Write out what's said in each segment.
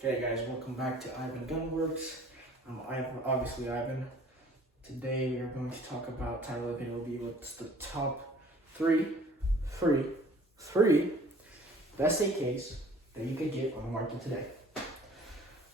Okay guys, welcome back to Ivan Gunworks. I'm obviously Ivan. Today we are going to talk about, title of the video will be what's the top three best AKs that you could get on the market today.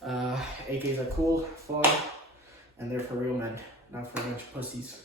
AKs are cool, fun, and they're for real men, not for a bunch of pussies.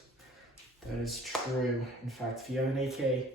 That is true. In fact, if you have an AK,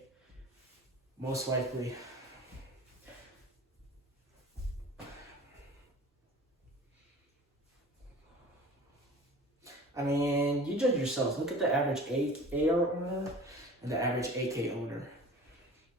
most likely you judge yourselves. Look at the average AR owner and the average AK owner.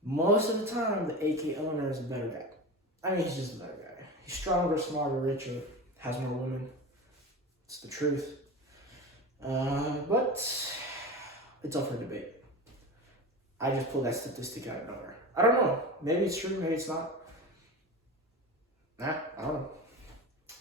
Most of the time, the AK owner is a better guy. He's just a better guy. He's stronger, smarter, richer, has more women. It's the truth. But it's up for debate. I just pulled that statistic out of nowhere. I don't know. Maybe it's true, maybe it's not. I don't know.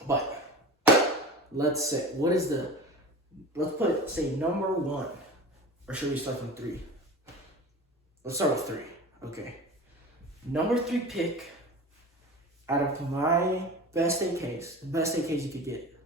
But let's say, let's say number one, or should we start from three? Let's start with three, okay. Number three pick out of my best AKs, the best AKs you could get.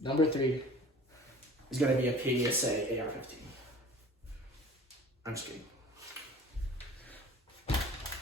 Number three is gonna be a PSA AR-15. I'm just kidding.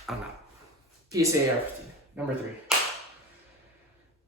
I'm not. PSA AR-15, number three.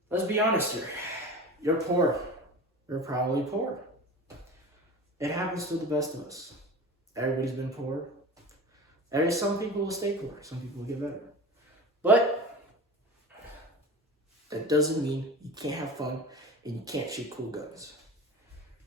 Let's be honest here. You're poor. You're probably poor. It happens to the best of us. Everybody's been poor. Some people will stay poor. Some people will get better. But that doesn't mean you can't have fun and you can't shoot cool guns.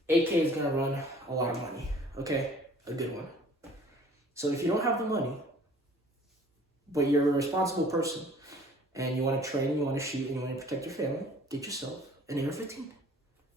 AK is going to run a lot of money. Okay? A good one. So if you don't have the money, but you're a responsible person, and you want to train, you want to shoot, and you want to protect your family, get yourself an AR-15.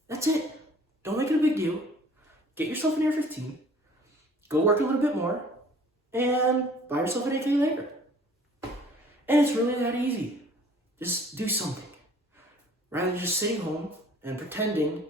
That's it. Don't make it a big deal. Get yourself an AR-15. Go work a little bit more, and buy yourself an AK later. And it's really that easy. Just do something. Rather than just sitting home and pretending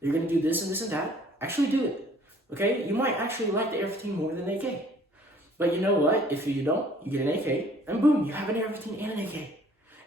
you're going to do this and this and that, actually do it. Okay? You might actually like the AR-15 more than an AK. But you know what? If you don't, you get an AK, and boom, you have an AR-15 and an AK.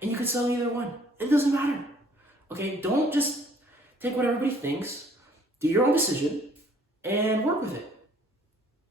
And you can sell either one. It doesn't matter. Okay? Don't just take what everybody thinks, do your own decision, and work with it.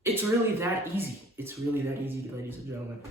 It's really that easy. It's really that easy, ladies and gentlemen.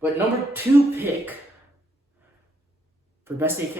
But number two pick for best AK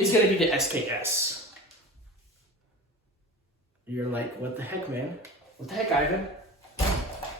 is going to be the SKS. You're like, what the heck, man? What the heck, Ivan?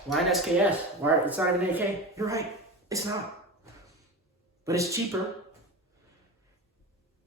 Why an SKS? Why? It's not even an AK. You're right. It's not. But it's cheaper.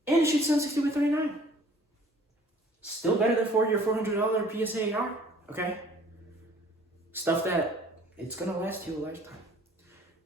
And it shoots 760 by 39. Still better than your $400 PSA AR, okay? Stuff that it's gonna last you a lifetime.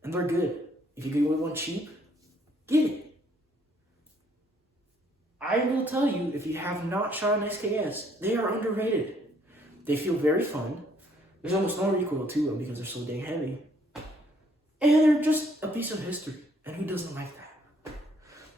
And they're good. If you get one cheap, get it. I will tell you, if you have not shot an SKS, they are underrated. They feel very fun. There's almost no recoil to them because they're so dang heavy. And they're just a piece of history. And who doesn't like that?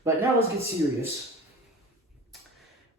But now let's get serious.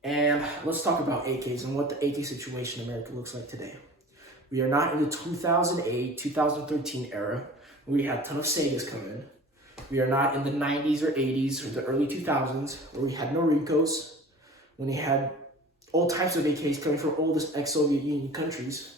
And let's talk about AKs and what the AK situation in America looks like today. We are not in the 2008, 2013 era where we had a ton of Segas come in. We are not in the 90s or 80s or the early 2000s where we had no Ricos, when we had all types of AKs coming from all the ex-Soviet Union countries.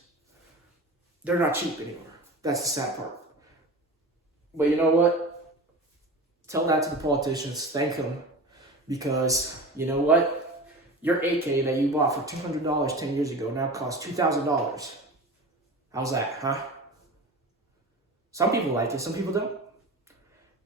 They're not cheap anymore. That's the sad part. But you know what? Tell that to the politicians. Thank them. Because, you know what? Your AK that you bought for $200 10 years ago now costs $2,000. How's that, huh? Some people like it, some people don't.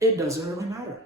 It doesn't really matter.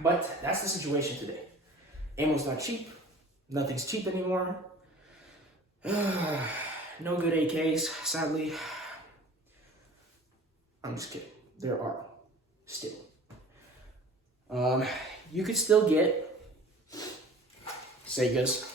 But that's the situation today. Ammo's not cheap. Nothing's cheap anymore. No good AKs, sadly. I'm just kidding. There are still. You could still get Segas.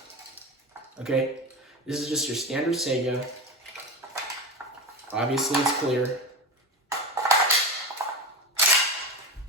Okay? This is just your standard Sega. Obviously, it's clear.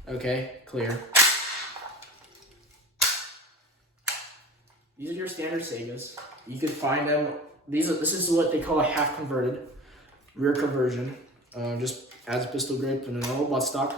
Okay, clear. These are your standard Segas. You can find them. This is what they call a half converted rear conversion. Just as a pistol grip and a normal buttstock.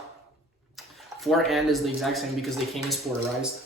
Fore end is the exact same because they came in sporterized.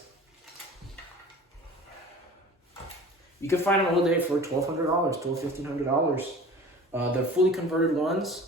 You can find them all day for $1,200, $1,500. The fully converted ones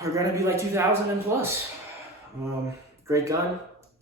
are gonna be like $2,000 and plus. Great gun,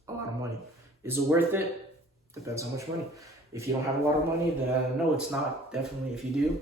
a lot of money. Is it worth it? Depends how much money. If you don't have a lot of money, then no, it's not. Definitely, if you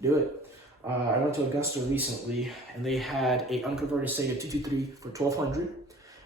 do it. I went to Augusta recently, and they had a unconverted Saiga 223 for $1,200,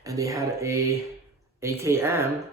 and they had a AKM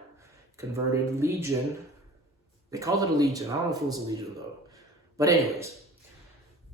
converted Legion. They called it a Legion. I don't know if it was a Legion though, but anyways,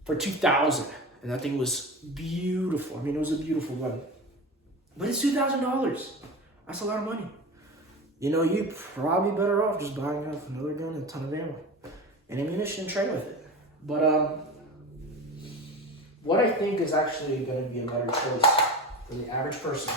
for $2,000, and that thing was beautiful. I mean, it was a beautiful gun, but it's $2,000. That's a lot of money. You know, you're probably better off just buying another gun and a ton of ammo and ammunition and train with it. But what I think is actually going to be a better choice for the average person,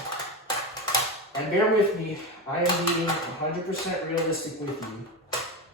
and bear with me, I am being 100% realistic with you.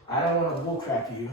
I don't want to bullcrap you,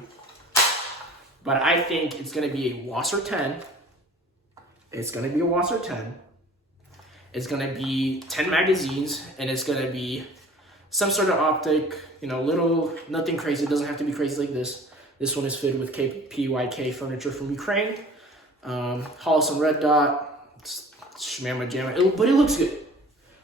but I think it's going to be a Wasser 10. It's going to be a Wasser 10. It's going to be 10 magazines, and it's going to be some sort of optic, you know, nothing crazy. It doesn't have to be crazy like this. This one is fitted with KPYK furniture from Ukraine. Holliston red dot. It's shmamma jamma. But it looks good.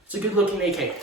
It's a good looking AK.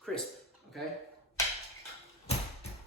Crisp, okay?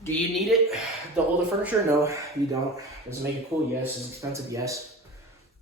Do you need it? The older furniture? No, you don't. Does it make it cool? Yes. Is it expensive? Yes.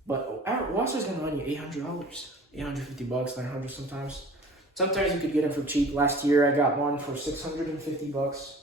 But Wasser's gonna run you $800, $850, $900 sometimes. Sometimes you could get them for cheap. Last year I got one for $650,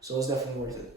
so it's definitely worth it.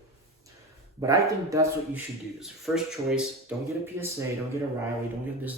But I think that's what you should do. Is first choice. Don't get a PSA. Don't get a Riley. Don't get this.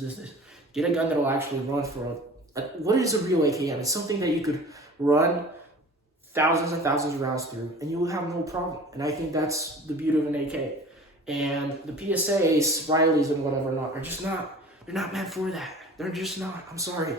Get a gun that'll actually run for what is a real AKM? It's something that you could run thousands and thousands of rounds through, and you will have no problem. And I think that's the beauty of an AK. And the PSAs, Rileys, and whatever not are just not. They're not meant for that. They're just not. I'm sorry.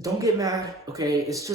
Don't get mad. Okay, it's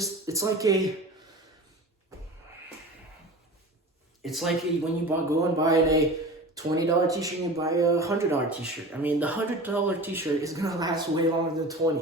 like when you go and buy a $20 t-shirt and you buy a $100 t-shirt. I mean, the $100 t-shirt is gonna last way longer than 20.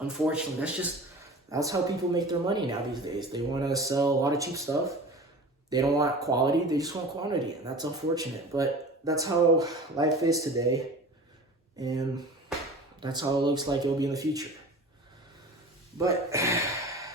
Unfortunately, that's how people make their money now these days. They want to sell a lot of cheap stuff. They don't want quality. They just want quantity, and that's unfortunate. But that's how life is today, and that's how it looks like it'll be in the future. But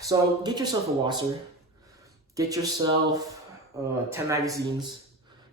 so get yourself a Wasser. Get yourself 10 magazines,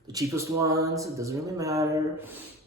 the cheapest ones. It doesn't really matter.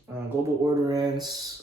Global Ordnance.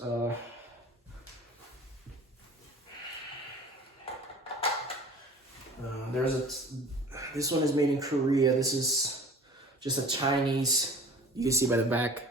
This one is made in Korea. This is just a Chinese. You can see by the back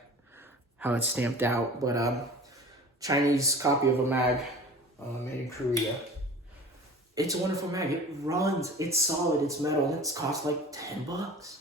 how it's stamped out, but Chinese copy of a mag made in Korea. It's a wonderful mag. It runs. It's solid. It's metal. And it's cost like $10.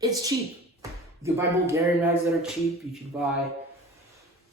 It's cheap. You can buy Bulgarian mags that are cheap. You can buy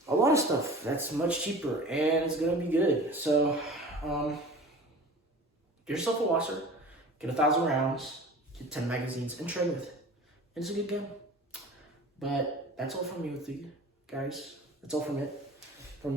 a lot of stuff that's much cheaper, and it's gonna be good. So, get yourself a Wasser. Get 1,000 rounds. Get 10 magazines and train with it. And it's a good gun. But that's all from me with you guys. That's all from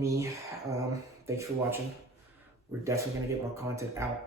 me. Thanks for watching. We're definitely going to get more content out.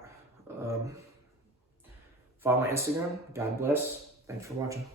Follow my Instagram. God bless. Thanks for watching.